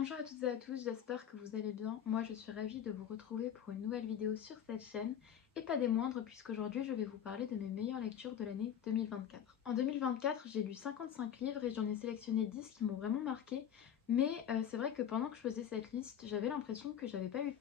Bonjour à toutes et à tous, j'espère que vous allez bien. Moi je suis ravie de vous retrouver pour une nouvelle vidéo sur cette chaîne et pas des moindres puisqu'aujourd'hui je vais vous parler de mes meilleures lectures de l'année 2024. En 2024 j'ai lu 55 livres et j'en ai sélectionné 10 qui m'ont vraiment marqué, mais c'est vrai que pendant que je faisais cette liste j'avais l'impression que j'avais pas eu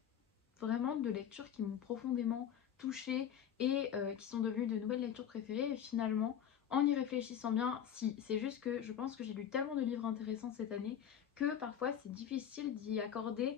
vraiment de lectures qui m'ont profondément touchée et qui sont devenues de nouvelles lectures préférées. Et finalement, en y réfléchissant bien, si, c'est juste que je pense que j'ai lu tellement de livres intéressants cette année que parfois c'est difficile d'y accorder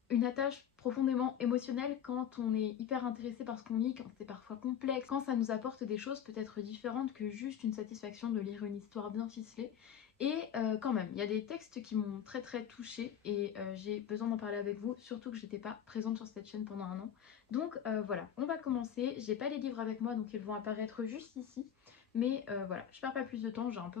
une attache profondément émotionnelle quand on est hyper intéressé par ce qu'on lit, quand c'est parfois complexe, quand ça nous apporte des choses peut-être différentes que juste une satisfaction de lire une histoire bien ficelée. Et quand même, il y a des textes qui m'ont très touchée et j'ai besoin d'en parler avec vous, surtout que j'étais pas présente sur cette chaîne pendant un an. Donc voilà, on va commencer. J'ai pas les livres avec moi donc ils vont apparaître juste ici. Mais voilà, je perds pas plus de temps, j'ai un peu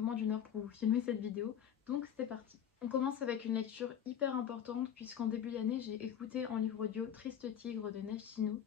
moins d'une heure pour vous filmer cette vidéo, donc c'est parti. On commence avec une lecture hyper importante puisqu'en début d'année j'ai écouté en livre audio Triste Tigre de Neige Chino.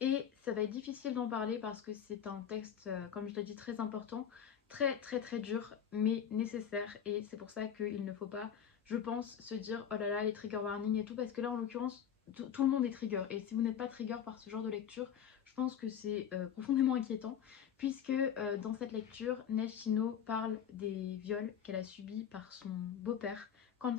Et ça va être difficile d'en parler parce que c'est un texte, comme je l'ai dit, très important, très dur, mais nécessaire. Et c'est pour ça qu'il ne faut pas, je pense, se dire oh là là, les trigger warnings et tout, parce que là, en l'occurrence, tout le monde est trigger. Et si vous n'êtes pas trigger par ce genre de lecture, je pense que c'est profondément inquiétant, puisque dans cette lecture, Neige Chino parle des viols qu'elle a subis par son beau-père quand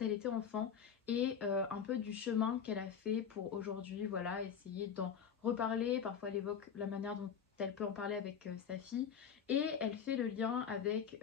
elle était enfant, et un peu du chemin qu'elle a fait pour aujourd'hui, voilà, essayer d'en reparler. Parfois elle évoque la manière dont elle peut en parler avec sa fille et elle fait le lien avec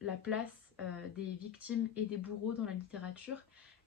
la place des victimes et des bourreaux dans la littérature.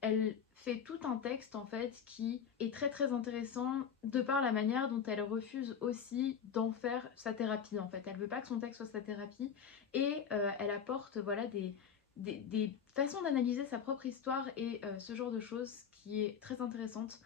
Elle fait tout un texte en fait qui est très intéressant de par la manière dont elle refuse aussi d'en faire sa thérapie en fait. Elle veut pas que son texte soit sa thérapie et elle apporte voilà des façons d'analyser sa propre histoire et ce genre de choses qui est très intéressante.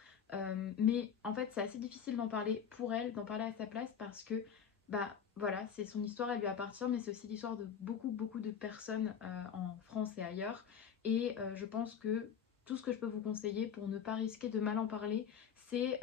Mais en fait c'est assez difficile d'en parler pour elle, d'en parler à sa place parce que bah voilà, c'est son histoire, elle lui appartient, mais c'est aussi l'histoire de beaucoup de personnes en France et ailleurs. Et je pense que tout ce que je peux vous conseiller pour ne pas risquer de mal en parler, c'est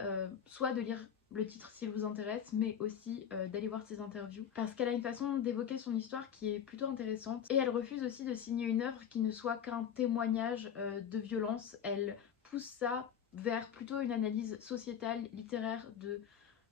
soit de lire le titre s'il vous intéresse, mais aussi d'aller voir ses interviews. Parce qu'elle a une façon d'évoquer son histoire qui est plutôt intéressante. Et elle refuse aussi de signer une œuvre qui ne soit qu'un témoignage de violence. Elle pousse ça vers plutôt une analyse sociétale, littéraire de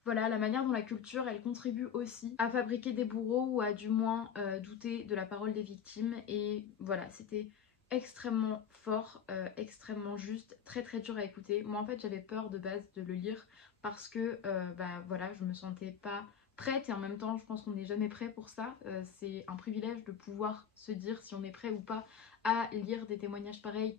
voilà, la manière dont la culture elle contribue aussi à fabriquer des bourreaux ou à du moins douter de la parole des victimes. Et voilà, c'était extrêmement fort, extrêmement juste, très dur à écouter. Moi en fait j'avais peur de base de le lire parce que bah voilà, je me sentais pas prête et en même temps je pense qu'on n'est jamais prêt pour ça. C'est un privilège de pouvoir se dire si on est prêt ou pas à lire des témoignages pareils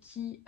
qui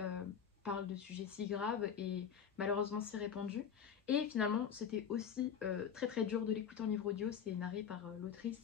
parlent de sujets si graves et malheureusement si répandus. Et finalement, c'était aussi très dur de l'écouter en livre audio, c'est narré par l'autrice.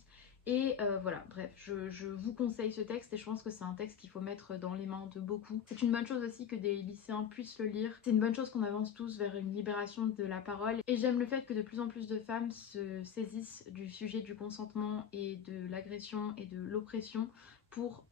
Et voilà, bref, je vous conseille ce texte et je pense que c'est un texte qu'il faut mettre dans les mains de beaucoup. C'est une bonne chose aussi que des lycéens puissent le lire. C'est une bonne chose qu'on avance tous vers une libération de la parole. Et j'aime le fait que de plus en plus de femmes se saisissent du sujet du consentement et de l'agression et de l'oppression pour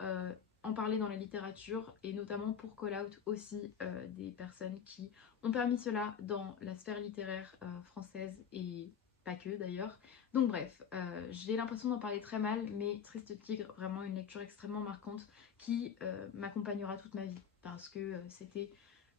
en parler dans la littérature et notamment pour call out aussi des personnes qui ont permis cela dans la sphère littéraire française et pas que d'ailleurs. Donc bref, j'ai l'impression d'en parler très mal, mais Triste Tigre, vraiment une lecture extrêmement marquante qui m'accompagnera toute ma vie parce que c'était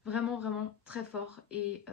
vraiment très fort et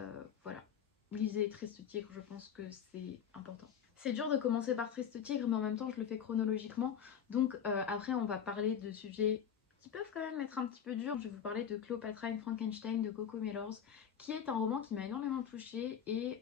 voilà. Lisez Triste Tigre, je pense que c'est important. C'est dur de commencer par Triste Tigre, mais en même temps je le fais chronologiquement. Donc après on va parler de sujets qui peuvent quand même être un petit peu durs. Je vais vous parler de Cléopatra and Frankenstein de Coco Mellors, qui est un roman qui m'a énormément touchée et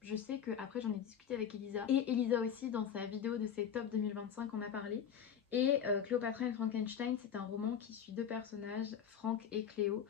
je sais que après j'en ai discuté avec Elisa et Elisa aussi dans sa vidéo de ses top 2025 on a parlé. Et Cléopatra and Frankenstein, c'est un roman qui suit deux personnages, Franck et Cléo.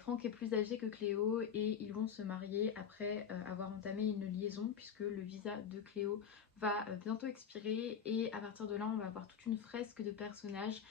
Franck est plus âgé que Cléo et ils vont se marier après avoir entamé une liaison puisque le visa de Cléo va bientôt expirer et à partir de là on va avoir toute une fresque de personnages,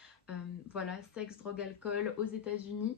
voilà, sexe, drogue, alcool aux États-Unis.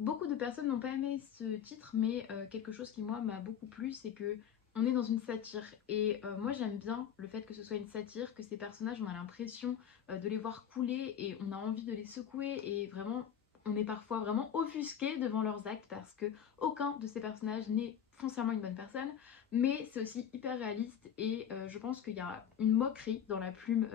Beaucoup de personnes n'ont pas aimé ce titre mais quelque chose qui moi m'a beaucoup plu, c'est que on est dans une satire et moi j'aime bien le fait que ce soit une satire, que ces personnages on a l'impression de les voir couler et on a envie de les secouer et vraiment on est parfois vraiment offusqué devant leurs actes parce que aucun de ces personnages n'est foncièrement une bonne personne, mais c'est aussi hyper réaliste et je pense qu'il y a une moquerie dans la plume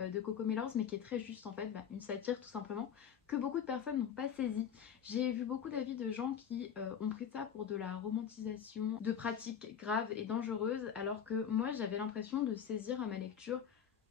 de Coco Mellors, mais qui est très juste en fait, une satire tout simplement, que beaucoup de personnes n'ont pas saisi. J'ai vu beaucoup d'avis de gens qui ont pris ça pour de la romantisation de pratiques graves et dangereuses, alors que moi j'avais l'impression de saisir à ma lecture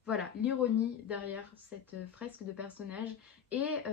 voilà, l'ironie derrière cette fresque de personnages. Et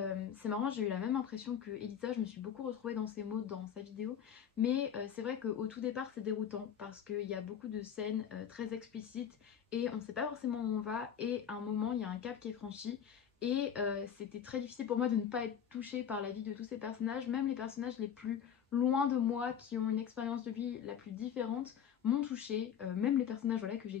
c'est marrant, j'ai eu la même impression que Elisa, je me suis beaucoup retrouvée dans ses mots dans sa vidéo. Mais c'est vrai qu'au tout départ, c'est déroutant parce qu'il y a beaucoup de scènes très explicites et on ne sait pas forcément où on va. Et à un moment, il y a un cap qui est franchi. Et c'était très difficile pour moi de ne pas être touchée par la vie de tous ces personnages, même les personnages les plus loin de moi, qui ont une expérience de vie la plus différente, m'ont touchée. Même les personnages voilà, que j'ai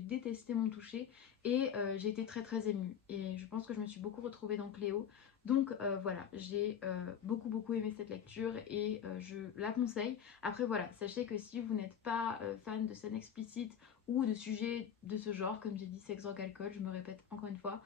détestés m'ont touchée. Et j'ai été très très émue. Et je pense que je me suis beaucoup retrouvée dans Cléo. Donc voilà, j'ai beaucoup aimé cette lecture et je la conseille. Après voilà, sachez que si vous n'êtes pas fan de scènes explicites ou de sujets de ce genre, comme j'ai dit, sexe, drogue, alcool, je me répète encore une fois,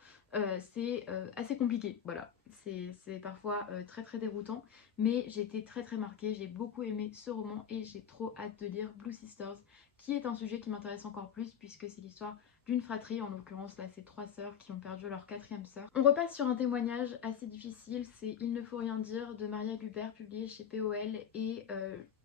c'est assez compliqué. Voilà, c'est parfois très déroutant. Mais j'ai été très marquée, j'ai beaucoup aimé ce roman et j'ai trop hâte de lire Blue Sisters, qui est un sujet qui m'intéresse encore plus puisque c'est l'histoire d'une fratrie, en l'occurrence là c'est 3 sœurs qui ont perdu leur 4e sœur. On repasse sur un témoignage assez difficile, c'est Il ne faut rien dire de Maria Lubert, publié chez POL, et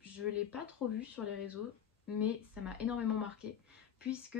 je l'ai pas trop vu sur les réseaux, mais ça m'a énormément marqué puisque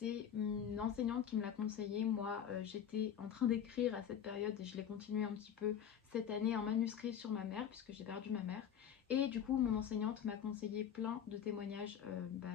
c'est une enseignante qui me l'a conseillé. Moi j'étais en train d'écrire à cette période et je l'ai continué un petit peu cette année, un manuscrit sur ma mère puisque j'ai perdu ma mère. Et du coup, mon enseignante m'a conseillé plein de témoignages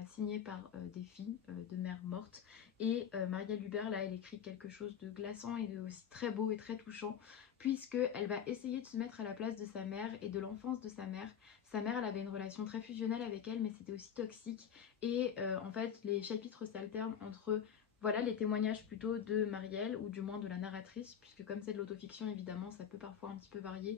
signés par des filles de mères mortes. Et Maria Lubert, là, elle écrit quelque chose de glaçant et de aussi très beau et très touchant, puisqu'elle va essayer de se mettre à la place de sa mère et de l'enfance de sa mère. Sa mère, elle avait une relation très fusionnelle avec elle, mais c'était aussi toxique. Et en fait, les chapitres s'alternent entre voilà les témoignages plutôt de Marielle, ou du moins de la narratrice, puisque comme c'est de l'autofiction, évidemment, ça peut parfois un petit peu varier.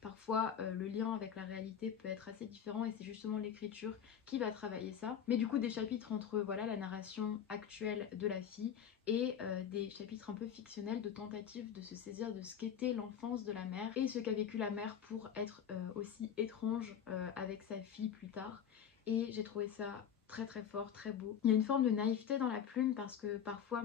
Parfois, le lien avec la réalité peut être assez différent et c'est justement l'écriture qui va travailler ça. Mais du coup, des chapitres entre voilà la narration actuelle de la fille et des chapitres un peu fictionnels de tentatives de se saisir de ce qu'était l'enfance de la mère et ce qu'a vécu la mère pour être aussi étrange avec sa fille plus tard. Et j'ai trouvé ça très fort, très beau. Il y a une forme de naïveté dans la plume parce que parfois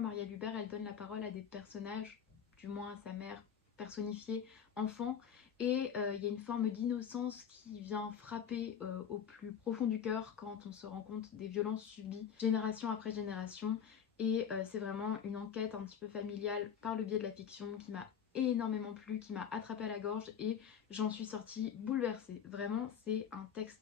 Maria Lubert elle donne la parole à des personnages, du moins à sa mère personnifiée enfant, et il y a une forme d'innocence qui vient frapper au plus profond du cœur quand on se rend compte des violences subies génération après génération. Et c'est vraiment une enquête un petit peu familiale par le biais de la fiction qui m'a énormément plu, qui m'a attrapée à la gorge et j'en suis sortie bouleversée. Vraiment, c'est un texte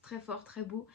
très fort, très beau.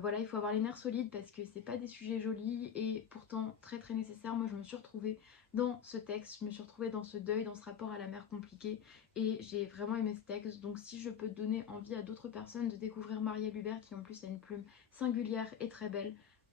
Voilà, il faut avoir les nerfs solides parce que c'est pas des sujets jolis et pourtant très nécessaires. Moi, je me suis retrouvée dans ce texte, je me suis retrouvée dans ce deuil, dans ce rapport à la mère compliqué et j'ai vraiment aimé ce texte. Donc si je peux donner envie à d'autres personnes de découvrir Maria Lubert, qui en plus a une plume singulière et très belle,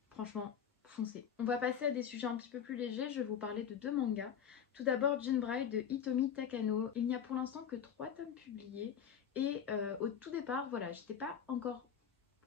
franchement, foncez. On va passer à des sujets un petit peu plus légers. Je vais vous parler de 2 mangas. Tout d'abord Jean Bride de Hitomi Takano. Il n'y a pour l'instant que 3 tomes publiés et au tout départ, voilà, j'étais pas encore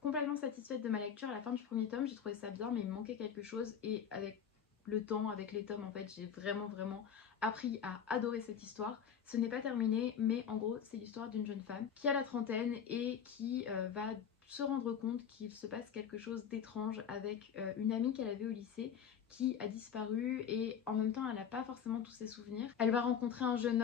complètement satisfaite de ma lecture. À la fin du premier tome, j'ai trouvé ça bien, mais il me manquait quelque chose. Et avec le temps, avec les tomes, en fait, j'ai vraiment appris à adorer cette histoire. Ce n'est pas terminé, mais en gros, c'est l'histoire d'une jeune femme qui a la trentaine et qui va se rendre compte qu'il se passe quelque chose d'étrange avec une amie qu'elle avait au lycée qui a disparu et en même temps elle n'a pas forcément tous ses souvenirs. Elle va rencontrer un jeune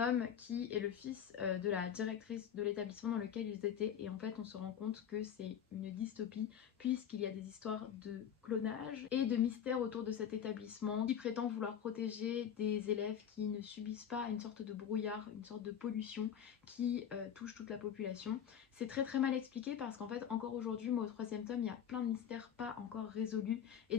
homme qui est le fils de la directrice de l'établissement dans lequel ils étaient et en fait on se rend compte que c'est une dystopie puisqu'il y a des histoires de clonage et de mystères autour de cet établissement qui prétend vouloir protéger des élèves qui ne subissent pas une sorte de brouillard, une sorte de pollution qui touche toute la population. C'est très mal expliqué parce qu'en fait encore aujourd'hui, moi au 3e tome, il y a plein de mystères pas encore résolus et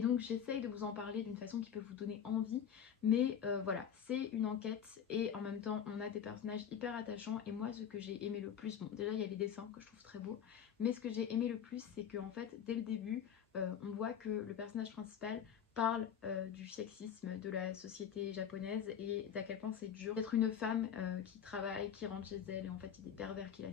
donc j'essaye de vous en parler d'une façon qui peut vous donner envie, mais voilà, c'est une enquête et en même temps on a des personnages hyper attachants. Et moi ce que j'ai aimé le plus, bon déjà il y a les dessins que je trouve très beaux, mais ce que j'ai aimé le plus c'est que en fait dès le début on voit que le personnage principal parle du sexisme de la société japonaise et d'à quel point c'est dur d'être une femme qui travaille, qui rentre chez elle et en fait il y a des pervers qui la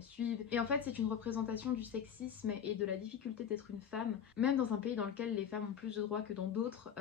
suivent. Et en fait c'est une représentation du sexisme et de la difficulté d'être une femme, même dans un pays dans lequel les femmes ont plus de droits que dans d'autres,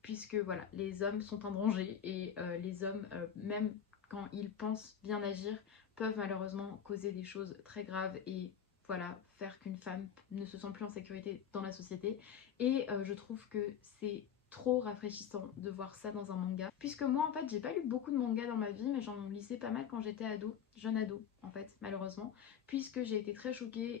puisque voilà, les hommes sont en danger et les hommes, même quand ils pensent bien agir, peuvent malheureusement causer des choses très graves et voilà, faire qu'une femme ne se sent plus en sécurité dans la société. Et je trouve que c'est trop rafraîchissant de voir ça dans un manga. Puisque moi en fait j'ai pas lu beaucoup de mangas dans ma vie, mais j'en lisais pas mal quand j'étais ado, jeune ado en fait malheureusement. Puisque j'ai été très choquée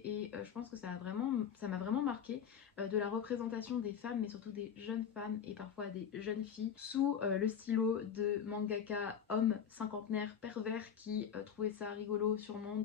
et je pense que ça m'a vraiment marqué de la représentation des femmes, mais surtout des jeunes femmes et parfois des jeunes filles sous le stylo de mangaka hommes cinquantenaires pervers qui trouvaient ça rigolo sûrement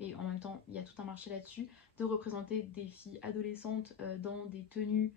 mais en même temps il y a tout un marché là-dessus, de représenter des filles adolescentes dans des tenues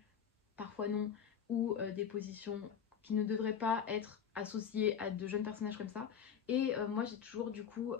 parfois non, ou des positions qui ne devraient pas être associées à de jeunes personnages comme ça. Et moi j'ai toujours du coup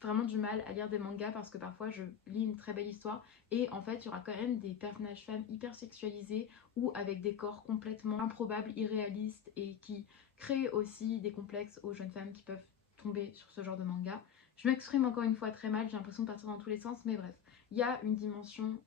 vraiment du mal à lire des mangas parce que parfois je lis une très belle histoire et en fait il y aura quand même des personnages femmes hyper sexualisés ou avec des corps complètement improbables, irréalistes et qui créent aussi des complexes aux jeunes femmes qui peuvent tomber sur ce genre de manga. Je m'exprime encore une fois très mal, j'ai l'impression de partir dans tous les sens, mais bref, il y a une dimension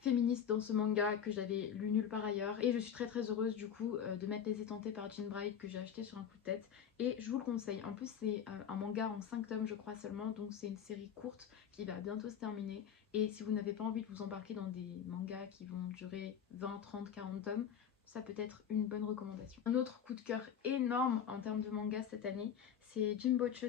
féministe dans ce manga que j'avais lu nulle part ailleurs et je suis très très heureuse du coup de m'être laissée tenter par Jean Bright que j'ai acheté sur un coup de tête et je vous le conseille. En plus c'est un manga en 5 tomes je crois seulement, donc c'est une série courte qui va bientôt se terminer et si vous n'avez pas envie de vous embarquer dans des mangas qui vont durer 20, 30, 40 tomes, ça peut être une bonne recommandation. Un autre coup de cœur énorme en termes de manga cette année, c'est Jimbocho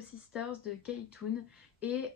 Sisters de K-Toon et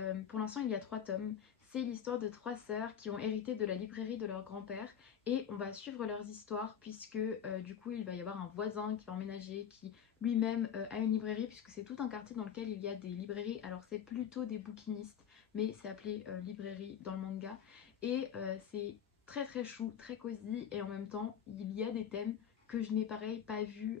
pour l'instant il y a 3 tomes. C'est l'histoire de 3 sœurs qui ont hérité de la librairie de leur grand-père et on va suivre leurs histoires puisque du coup il va y avoir un voisin qui va emménager, qui lui-même a une librairie puisque c'est tout un quartier dans lequel il y a des librairies. Alors c'est plutôt des bouquinistes mais c'est appelé librairie dans le manga et c'est très très chou, très cosy et en même temps il y a des thèmes que je n'ai pareil pas vu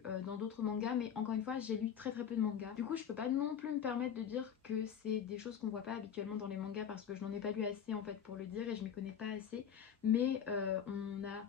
dans d'autres mangas, mais encore une fois j'ai lu très très peu de mangas. Du coup je peux pas non plus me permettre de dire que c'est des choses qu'on voit pas habituellement dans les mangas parce que je n'en ai pas lu assez en fait pour le dire et je m'y connais pas assez, mais on a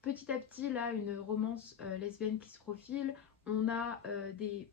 petit à petit là une romance lesbienne qui se profile, on a des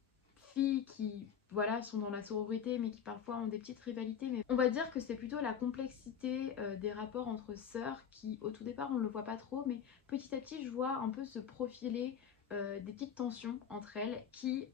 filles qui voilà sont dans la sororité mais qui parfois ont des petites rivalités, mais on va dire que c'est plutôt la complexité des rapports entre sœurs qui au tout départ on ne le voit pas trop, mais petit à petit je vois un peu se profiler des petites tensions entre elles qui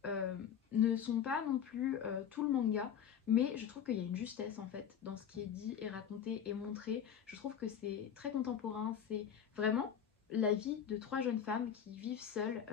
ne sont pas non plus tout le manga, mais je trouve qu'il y a une justesse en fait dans ce qui est dit et raconté et montré. Je trouve que c'est très contemporain, c'est vraiment la vie de 3 jeunes femmes qui vivent seules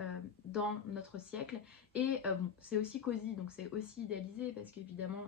dans notre siècle et bon c'est aussi cosy donc c'est aussi idéalisé parce qu'évidemment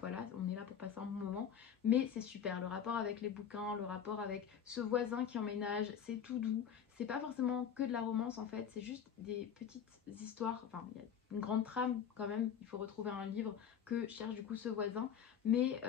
voilà on est là pour passer un bon moment, mais c'est super le rapport avec les bouquins, le rapport avec ce voisin qui emménage, c'est tout doux, c'est pas forcément que de la romance en fait, c'est juste des petites histoires, enfin il y a une grande trame quand même, il faut retrouver un livre que cherche du coup ce voisin, mais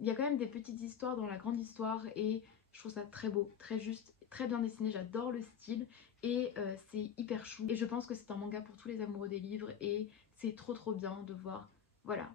il y a quand même des petites histoires dans la grande histoire et je trouve ça très beau, très juste, très bien dessiné, j'adore le style et c'est hyper chou. Et je pense que c'est un manga pour tous les amoureux des livres et c'est trop trop bien de voir, voilà,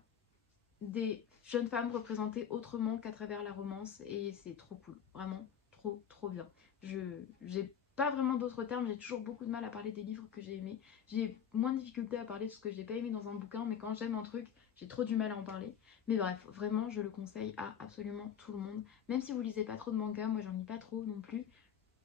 des jeunes femmes représentées autrement qu'à travers la romance et c'est trop cool, vraiment trop trop bien. J'ai pas vraiment d'autres termes, j'ai toujours beaucoup de mal à parler des livres que j'ai aimés. J'ai moins de difficulté à parler de ce que j'ai pas aimé dans un bouquin, mais quand j'aime un truc, j'ai trop du mal à en parler. Mais bref, vraiment, je le conseille à absolument tout le monde. Même si vous lisez pas trop de mangas, moi j'en lis pas trop non plus,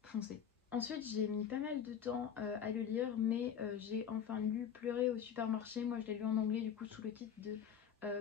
foncez. Ensuite, j'ai mis pas mal de temps à le lire, mais j'ai enfin lu Pleurer au supermarché. Moi, je l'ai lu en anglais, du coup, sous le titre de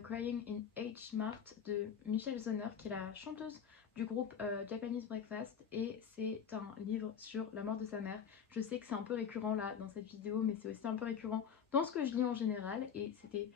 Crying in H Mart de Michelle Zauner, qui est la chanteuse du groupe Japanese Breakfast. Et c'est un livre sur la mort de sa mère. Je sais que c'est un peu récurrent là dans cette vidéo, mais c'est aussi un peu récurrent dans ce que je lis en général. Et c'était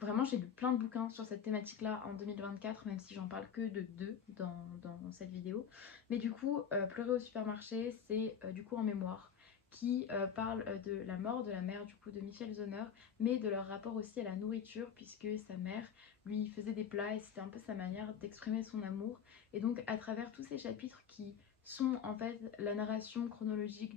vraiment, j'ai lu plein de bouquins sur cette thématique-là en 2024, même si j'en parle que de 2 dans cette vidéo. Mais du coup, Pleurer au supermarché, c'est du coup en mémoire qui parle de la mort de la mère du coup de Michel Zauner, mais de leur rapport aussi à la nourriture, puisque sa mère lui faisait des plats et c'était un peu sa manière d'exprimer son amour. Et donc à travers tous ces chapitres qui sont en fait la narration chronologique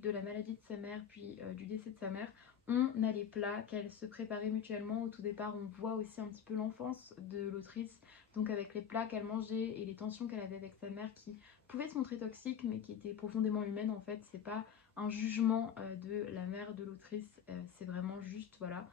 de la maladie de sa mère puis du décès de sa mère, on a les plats qu'elles se préparaient mutuellement. Au tout départ, on voit aussi un petit peu l'enfance de l'autrice, donc avec les plats qu'elle mangeait et les tensions qu'elle avait avec sa mère qui pouvaient se montrer toxiques mais qui étaient profondément humaines en fait. C'est pas un jugement de la mère de l'autrice, c'est vraiment juste voilà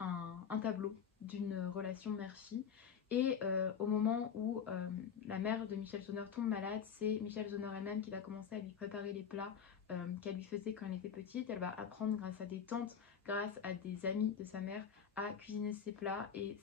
un tableau d'une relation mère-fille. Et au moment où la mère de Michel Zauner tombe malade, c'est Michel Zauner elle-même qui va commencer à lui préparer les plats qu'elle lui faisait quand elle était petite. Elle va apprendre grâce à des tantes, grâce à des amis de sa mère, à cuisiner ses plats. Et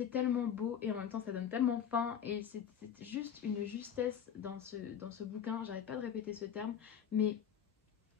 c'est tellement beau et en même temps ça donne tellement faim et c'est juste une justesse dans ce bouquin. J'arrête pas de répéter ce terme, mais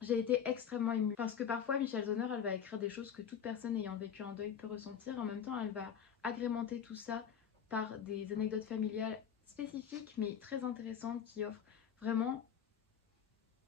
j'ai été extrêmement émue parce que parfois Michel Zauner elle va écrire des choses que toute personne ayant vécu un deuil peut ressentir. En même temps elle va agrémenter tout ça par des anecdotes familiales spécifiques mais très intéressantes qui offrent vraiment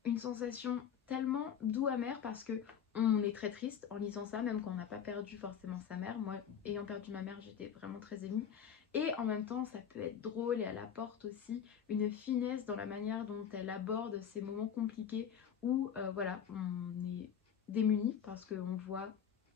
une sensation tellement doux-amère parce que on est très triste en lisant ça, même quand on n'a pas perdu forcément sa mère. Moi, ayant perdu ma mère, j'étais vraiment très émue. Et en même temps, ça peut être drôle et elle apporte aussi une finesse dans la manière dont elle aborde ces moments compliqués où, voilà, on est démunis parce qu'on voit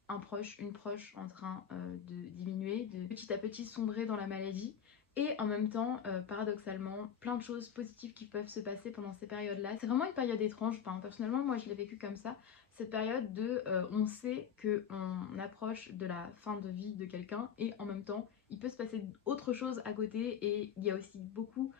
un proche, une proche en train de diminuer, de petit à petit sombrer dans la maladie. Et en même temps, paradoxalement, plein de choses positives qui peuvent se passer pendant ces périodes-là. C'est vraiment une période étrange. Enfin, personnellement, moi, je l'ai vécu comme ça. Cette période de on sait qu'on approche de la fin de vie de quelqu'un et en même temps, il peut se passer autre chose à côté et il y a aussi beaucoup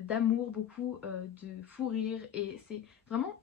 d'amour, beaucoup de fou rire et c'est vraiment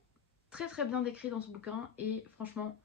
très très bien décrit dans ce bouquin et franchement,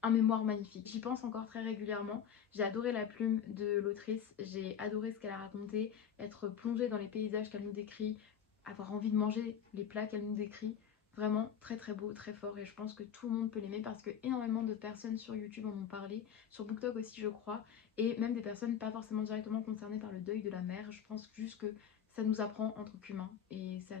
un mémoire magnifique. J'y pense encore très régulièrement. J'ai adoré la plume de l'autrice, j'ai adoré ce qu'elle a raconté, être plongée dans les paysages qu'elle nous décrit, avoir envie de manger les plats qu'elle nous décrit. Vraiment très très beau, très fort et je pense que tout le monde peut l'aimer parce que énormément de personnes sur YouTube en ont parlé, sur BookTok aussi je crois, et même des personnes pas forcément directement concernées par le deuil de la mère. Je pense juste que ça nous apprend en tant qu'humains et ça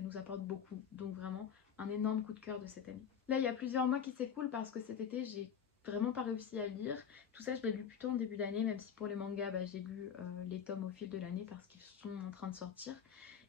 nous apporte beaucoup. Donc vraiment un énorme coup de cœur de cette année. Là il y a plusieurs mois qui s'écoulent parce que cet été j'ai vraiment pas réussi à lire. Tout ça je l'ai lu plutôt en début d'année, même si pour les mangas j'ai lu les tomes au fil de l'année parce qu'ils sont en train de sortir.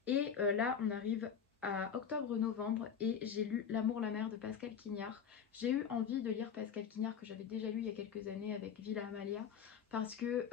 Et là on arrive à octobre-novembre et j'ai lu L'amour la mer de Pascal Quignard. J'ai eu envie de lire Pascal Quignard que j'avais déjà lu il y a quelques années avec Villa Amalia parce que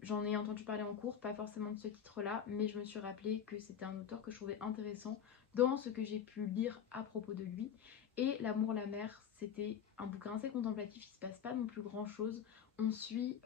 j'en ai entendu parler en cours, pas forcément de ce titre-là, mais je me suis rappelé que c'était un auteur que je trouvais intéressant dans ce que j'ai pu lire à propos de lui. Et L'amour la mer, c'était un bouquin assez contemplatif, il se passe pas non plus grand chose. On suit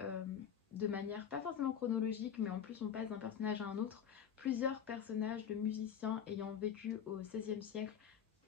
de manière pas forcément chronologique, mais en plus on passe d'un personnage à un autre, plusieurs personnages de musiciens ayant vécu au XVIe siècle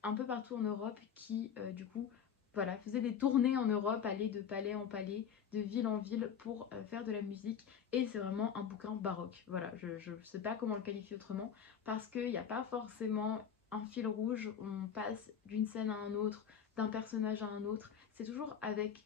un peu partout en Europe qui du coup voilà, faisaient des tournées en Europe, allaient de palais en palais, de ville en ville pour faire de la musique. Et c'est vraiment un bouquin baroque. Voilà, je sais pas comment le qualifier autrement parce qu'il n'y a pas forcément un fil rouge, on passe d'une scène à un autre, d'un personnage à un autre. C'est toujours avec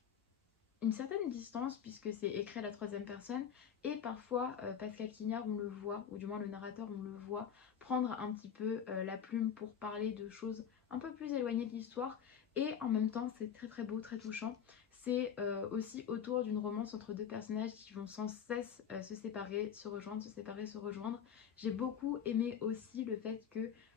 une certaine distance puisque c'est écrit à la troisième personne et parfois Pascal Quignard on le voit, ou du moins le narrateur on le voit prendre un petit peu la plume pour parler de choses un peu plus éloignées de l'histoire et en même temps c'est très très beau, très touchant. C'est aussi autour d'une romance entre deux personnages qui vont sans cesse se séparer, se rejoindre, se séparer, se rejoindre. J'ai beaucoup aimé aussi le fait que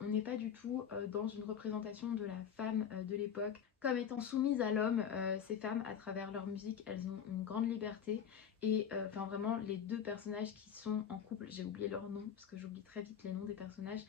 on n'est pas du tout dans une représentation de la femme de l'époque comme étant soumises à l'homme. Ces femmes à travers leur musique elles ont une grande liberté et enfin vraiment les deux personnages qui sont en couple, j'ai oublié leur nom parce que j'oublie très vite les noms des personnages,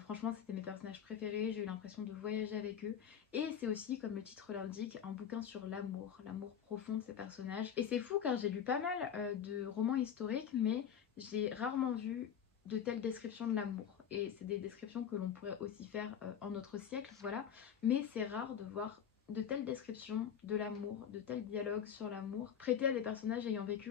franchement c'était mes personnages préférés, j'ai eu l'impression de voyager avec eux et c'est aussi comme le titre l'indique un bouquin sur l'amour profond de ces personnages et c'est fou car j'ai lu pas mal de romans historiques mais j'ai rarement vu de telles descriptions de l'amour et c'est des descriptions que l'on pourrait aussi faire en notre siècle, voilà, mais c'est rare de voir de telles descriptions de l'amour, de tels dialogues sur l'amour prêtés à des personnages ayant vécu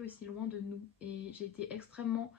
aussi loin de nous et j'ai été extrêmement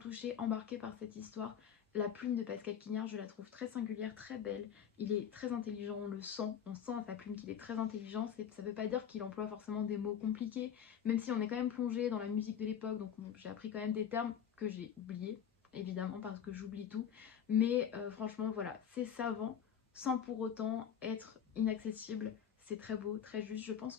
touchée, embarquée par cette histoire. La plume de Pascal Quignard je la trouve très singulière, très belle, il est très intelligent, on sent à sa plume qu'il est très intelligent, ça veut pas dire qu'il emploie forcément des mots compliqués, même si on est quand même plongé dans la musique de l'époque donc j'ai appris quand même des termes que j'ai oubliés évidemment parce que j'oublie tout, mais franchement voilà, c'est savant sans pour autant être inaccessible. C'est très beau, très juste. Je pense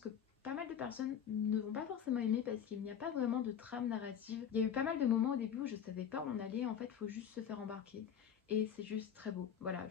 que pas mal de personnes ne vont pas forcément aimer parce qu'il n'y a pas vraiment de trame narrative. Il y a eu pas mal de moments au début où je savais pas où on allait, en fait il faut juste se faire embarquer et c'est juste très beau. Voilà,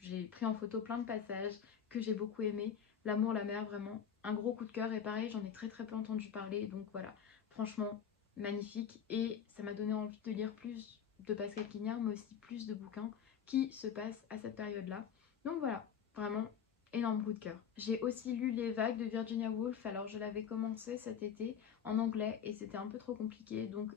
j'ai pris en photo plein de passages que j'ai beaucoup aimé. L'amour, la mer, vraiment un gros coup de cœur et pareil j'en ai très très peu entendu parler donc voilà, franchement magnifique et ça m'a donné envie de lire plus de Pascal Quignard mais aussi plus de bouquins qui se passent à cette période-là. Donc voilà, vraiment énorme coup de cœur. J'ai aussi lu Les Vagues de Virginia Woolf, alors je l'avais commencé cet été en anglais et c'était un peu trop compliqué donc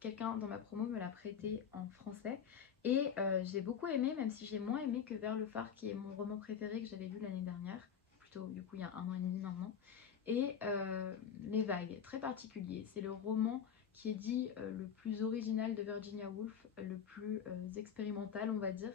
quelqu'un dans ma promo me l'a prêté en français et j'ai beaucoup aimé, même si j'ai moins aimé que Vers le phare qui est mon roman préféré que j'avais lu l'année dernière, plutôt du coup il y a 1 an et demi maintenant. Et Les Vagues, très particulier, c'est le roman qui est dit le plus original de Virginia Woolf, le plus expérimental on va dire,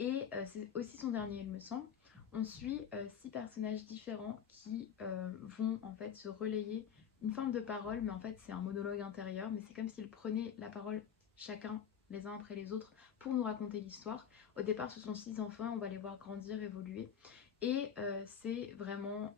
et c'est aussi son dernier il me semble. On suit 6 personnages différents qui vont en fait se relayer une forme de parole, mais en fait c'est un monologue intérieur, mais c'est comme s'ils prenaient la parole chacun les uns après les autres pour nous raconter l'histoire. Au départ ce sont 6 enfants, on va les voir grandir, évoluer, et c'est vraiment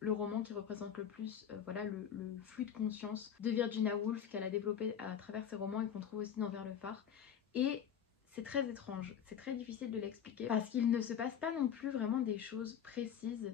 le roman qui représente le plus voilà, le flux de conscience de Virginia Woolf qu'elle a développé à travers ses romans et qu'on trouve aussi dans Vers le phare. Et c'est très étrange, c'est très difficile de l'expliquer parce qu'il ne se passe pas non plus vraiment des choses précises.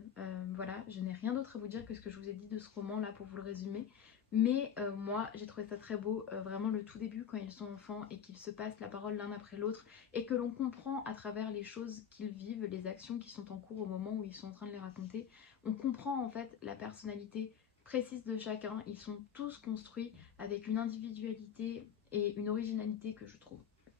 Voilà, je n'ai rien d'autre à vous dire que ce que je vous ai dit de ce roman là pour vous le résumer. Mais moi j'ai trouvé ça très beau, vraiment le tout début quand ils sont enfants et qu'ils se passent la parole l'un après l'autre et que l'on comprend à travers les choses qu'ils vivent, les actions qui sont en cours au moment où ils sont en train de les raconter. On comprend en fait la personnalité précise de chacun, ils sont tous construits avec une individualité et une originalité que je trouve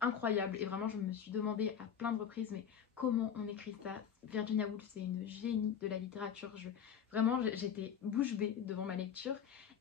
incroyable, et vraiment je me suis demandé à plein de reprises mais comment on écrit ça. Virginia Woolf c'est une génie de la littérature, vraiment j'étais bouche bée devant ma lecture,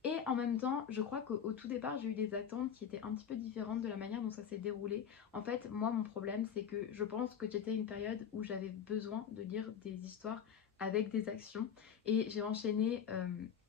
et en même temps je crois qu'au tout départ j'ai eu des attentes qui étaient un petit peu différentes de la manière dont ça s'est déroulé. En fait moi mon problème c'est que je pense que j'étais à une période où j'avais besoin de lire des histoires avec des actions, et j'ai enchaîné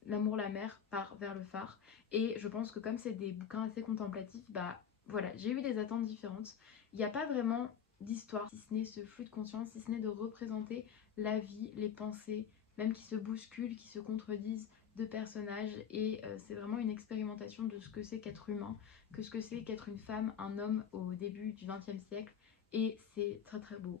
L'amour la mer par Vers le phare, et je pense que comme c'est des bouquins assez contemplatifs, bah voilà, j'ai eu des attentes différentes. Il n'y a pas vraiment d'histoire, si ce n'est ce flux de conscience, si ce n'est de représenter la vie, les pensées, même qui se bousculent, qui se contredisent de personnages. Et c'est vraiment une expérimentation de ce que c'est qu'être humain, que ce que c'est qu'être une femme, un homme au début du XXe siècle. Et c'est très très beau.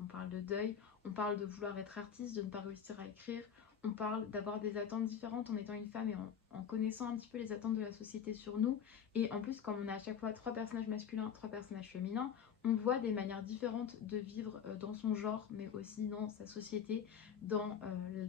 On parle de deuil, on parle de vouloir être artiste, de ne pas réussir à écrire, on parle d'avoir des attentes différentes en étant une femme et en connaissant un petit peu les attentes de la société sur nous. Et en plus, comme on a à chaque fois 3 personnages masculins, 3 personnages féminins, on voit des manières différentes de vivre dans son genre, mais aussi dans sa société, dans,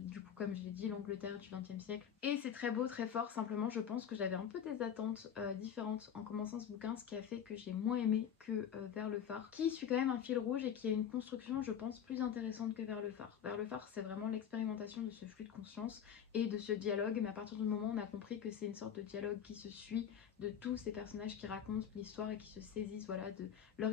du coup, comme je l'ai dit, l'Angleterre du XXe siècle. Et c'est très beau, très fort. Simplement, je pense que j'avais un peu des attentes différentes en commençant ce bouquin, ce qui a fait que j'ai moins aimé que Vers le phare, qui suit quand même un fil rouge et qui a une construction, je pense, plus intéressante que Vers le phare. Vers le phare, c'est vraiment l'expérimentation de ce flux de conscience et de ce dialogue, mais à partir du moment où on a compris que c'est une sorte de dialogue qui se suit de tous ces personnages qui racontent l'histoire et qui se saisissent voilà, de leur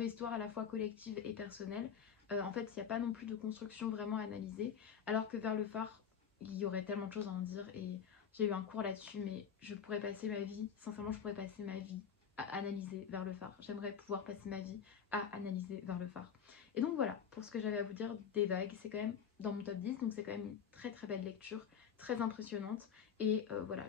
histoire à la fois collective et personnelle. En fait, il n'y a pas non plus de construction vraiment analysée, alors que Vers le phare, il y aurait tellement de choses à en dire, et j'ai eu un cours là-dessus, mais je pourrais passer ma vie, sincèrement, je pourrais passer ma vie à analyser Vers le phare. J'aimerais pouvoir passer ma vie à analyser Vers le phare. Et donc voilà, pour ce que j'avais à vous dire des vagues, c'est quand même dans mon top 10, donc c'est quand même une très très belle lecture, très impressionnante. Et voilà,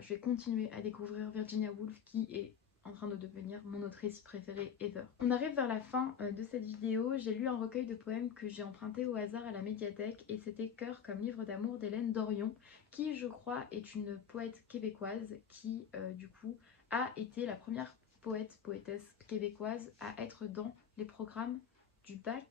je vais continuer à découvrir Virginia Woolf qui est en train de devenir mon autrice préférée ever. On arrive vers la fin de cette vidéo. J'ai lu un recueil de poèmes que j'ai emprunté au hasard à la médiathèque, et c'était Cœur comme livre d'amour d'Hélène Dorion, qui je crois est une poète québécoise qui du coup a été la première poétesse québécoise à être dans les programmes du bac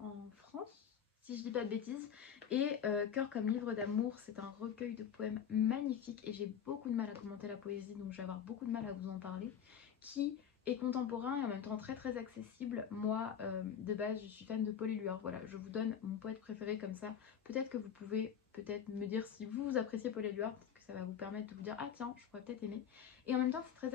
en France, si je dis pas de bêtises. Et Cœur comme livre d'amour, c'est un recueil de poèmes magnifique, et j'ai beaucoup de mal à commenter la poésie, donc je vais avoir beaucoup de mal à vous en parler, qui est contemporain et en même temps très très accessible. Moi de base je suis fan de Paul Éluard, voilà, je vous donne mon poète préféré comme ça. Peut-être que vous pouvez peut-être me dire si vous appréciez Paul Éluard, parce que ça va vous permettre de vous dire ah tiens je pourrais peut-être aimer. Et en même temps c'est très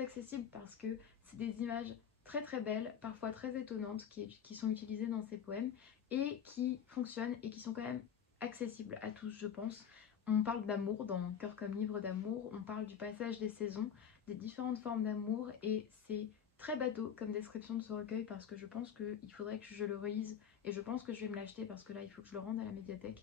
accessible parce que c'est des images très très belles, parfois très étonnantes, qui sont utilisées dans ces poèmes et qui fonctionnent et qui sont quand même accessibles à tous je pense. On parle d'amour dans Cœur comme livre d'amour, on parle du passage des saisons, des différentes formes d'amour, et c'est très bateau comme description de ce recueil parce que je pense qu'il faudrait que je le relise, et je pense que je vais me l'acheter parce que là il faut que je le rende à la médiathèque.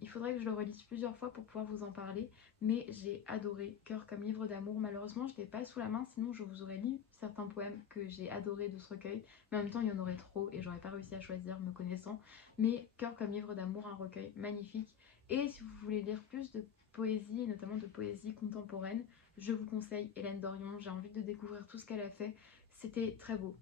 Il faudrait que je le relise plusieurs fois pour pouvoir vous en parler, mais j'ai adoré Cœur comme livre d'amour. Malheureusement je n'ai pas sous la main, sinon je vous aurais lu certains poèmes que j'ai adoré de ce recueil, mais en même temps il y en aurait trop et j'aurais pas réussi à choisir me connaissant. Mais Cœur comme livre d'amour, un recueil magnifique. Et si vous voulez lire plus de poésie, et notamment de poésie contemporaine, je vous conseille Hélène Dorion. J'ai envie de découvrir tout ce qu'elle a fait. C'était très beau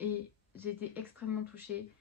et j'ai été extrêmement touchée.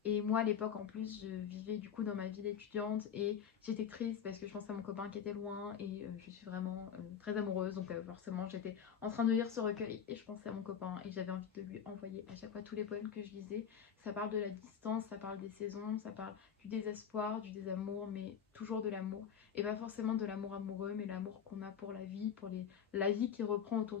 Et moi à l'époque en plus je vivais du coup dans ma ville étudiante et j'étais triste parce que je pensais à mon copain qui était loin et je suis vraiment très amoureuse, donc forcément j'étais en train de lire ce recueil et je pensais à mon copain et j'avais envie de lui envoyer à chaque fois tous les poèmes que je lisais. Ça parle de la distance, ça parle des saisons, ça parle du désespoir, du désamour, mais toujours de l'amour. Et pas forcément de l'amour amoureux, mais l'amour qu'on a pour la vie, pour la vie qui reprend autour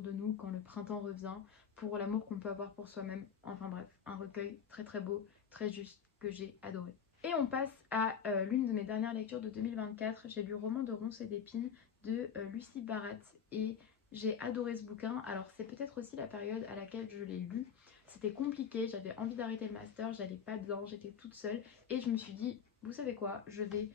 de nous quand le printemps revient, pour l'amour qu'on peut avoir pour soi-même. Enfin bref, un recueil très très beau, très juste, que j'ai adoré. Et on passe à l'une de mes dernières lectures de 2024. J'ai lu Roman de ronces et d'épines de Lucie Barat et j'ai adoré ce bouquin. Alors c'est peut-être aussi la période à laquelle je l'ai lu. C'était compliqué, j'avais envie d'arrêter le master, j'allais pas bien, j'étais toute seule et je me suis dit, vous savez quoi, je vais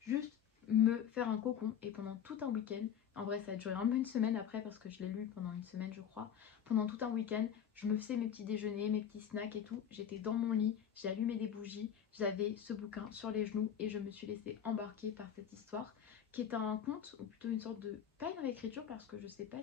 juste me faire un cocon et pendant tout un week-end, en vrai ça a duré un peu une semaine après parce que je l'ai lu pendant une semaine je crois, pendant tout un week-end, je me faisais mes petits déjeuners, mes petits snacks et tout, j'étais dans mon lit, j'ai allumé des bougies, j'avais ce bouquin sur les genoux et je me suis laissée embarquer par cette histoire qui est un conte, ou plutôt une sorte de, pas une réécriture parce que je sais pas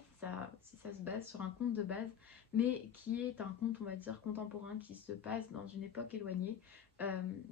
si ça se base sur un conte de base, mais qui est un conte on va dire contemporain qui se passe dans une époque éloignée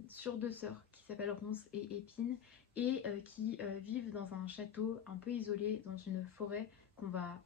sur deux sœurs qui s'appellent Ronces et Épines et qui vivent dans un château un peu isolé dans une forêt qu'on va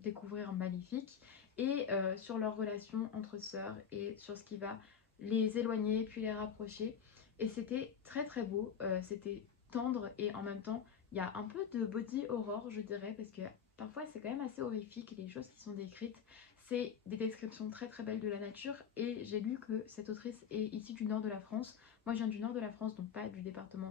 découvrir maléfique et sur leur relation entre sœurs et sur ce qui va les éloigner puis les rapprocher et c'était très très beau, c'était tendre et en même temps il y a un peu de body horror je dirais parce que parfois c'est quand même assez horrifique les choses qui sont décrites, c'est des descriptions très très belles de la nature et j'ai lu que cette autrice est issue du nord de la France. Moi je viens du nord de la France donc pas du département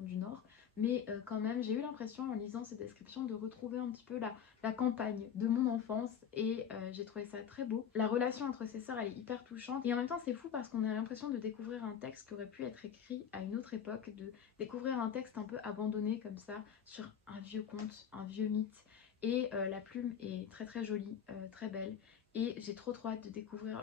du nord mais quand même j'ai eu l'impression en lisant ces descriptions de retrouver un petit peu la campagne de mon enfance et j'ai trouvé ça très beau. La relation entre ses sœurs elle est hyper touchante et en même temps c'est fou parce qu'on a l'impression de découvrir un texte qui aurait pu être écrit à une autre époque, de découvrir un texte un peu abandonné comme ça sur un vieux conte, un vieux mythe et la plume est très très jolie, très belle et j'ai trop hâte de découvrir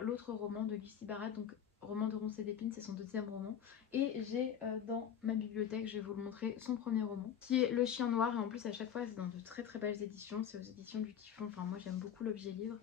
l'autre roman de Lucie Barat, donc Roman de ronces et d'épines, c'est son deuxième roman et j'ai dans ma bibliothèque, je vais vous le montrer, son premier roman qui est Le Chien Noir et en plus à chaque fois c'est dans de très très belles éditions, c'est aux éditions du Typhon, enfin moi j'aime beaucoup l'objet livre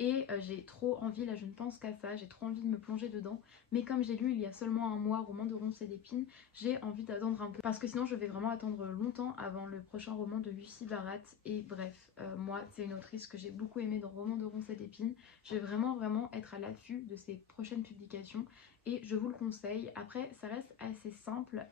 et j'ai trop envie, là je ne pense qu'à ça, j'ai trop envie de me plonger dedans mais comme j'ai lu il y a seulement un mois Roman de ronces et d'épines, j'ai envie d'attendre un peu parce que sinon je vais vraiment attendre longtemps avant le prochain roman de Lucie Barat et bref, moi c'est une autrice que j'ai beaucoup aimée dans Roman de ronces et d'épines, je vais vraiment être à l'affût de ses prochaines publications et je vous le conseille. Après ça reste assez simple,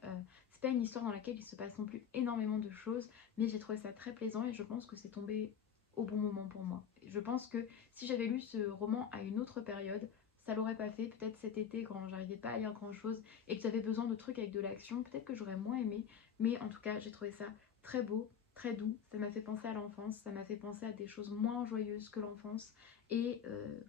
c'est pas une histoire dans laquelle il se passe non plus énormément de choses mais j'ai trouvé ça très plaisant et je pense que c'est tombé au bon moment pour moi. Je pense que si j'avais lu ce roman à une autre période, ça l'aurait pas fait, peut-être cet été quand j'arrivais pas à lire grand chose et que j'avais besoin de trucs avec de l'action, peut-être que j'aurais moins aimé, mais en tout cas j'ai trouvé ça très beau, très doux, ça m'a fait penser à l'enfance, ça m'a fait penser à des choses moins joyeuses que l'enfance et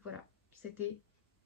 voilà, c'était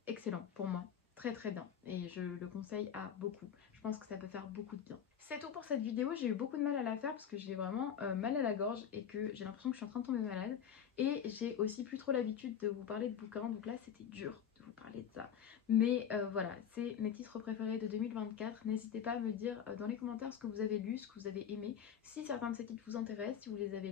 excellent pour moi, très très bien et je le conseille à beaucoup, je pense que ça peut faire beaucoup de bien. C'est tout pour cette vidéo, j'ai eu beaucoup de mal à la faire parce que j'ai vraiment mal à la gorge et que j'ai l'impression que je suis en train de tomber malade et j'ai aussi plus trop l'habitude de vous parler de bouquins donc là c'était dur de vous parler de ça mais voilà, c'est mes titres préférés de 2024, n'hésitez pas à me dire dans les commentaires ce que vous avez lu, ce que vous avez aimé, si certains de ces titres vous intéressent, si vous les avez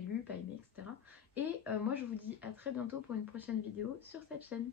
lus, pas aimés, etc. Et moi je vous dis à très bientôt pour une prochaine vidéo sur cette chaîne.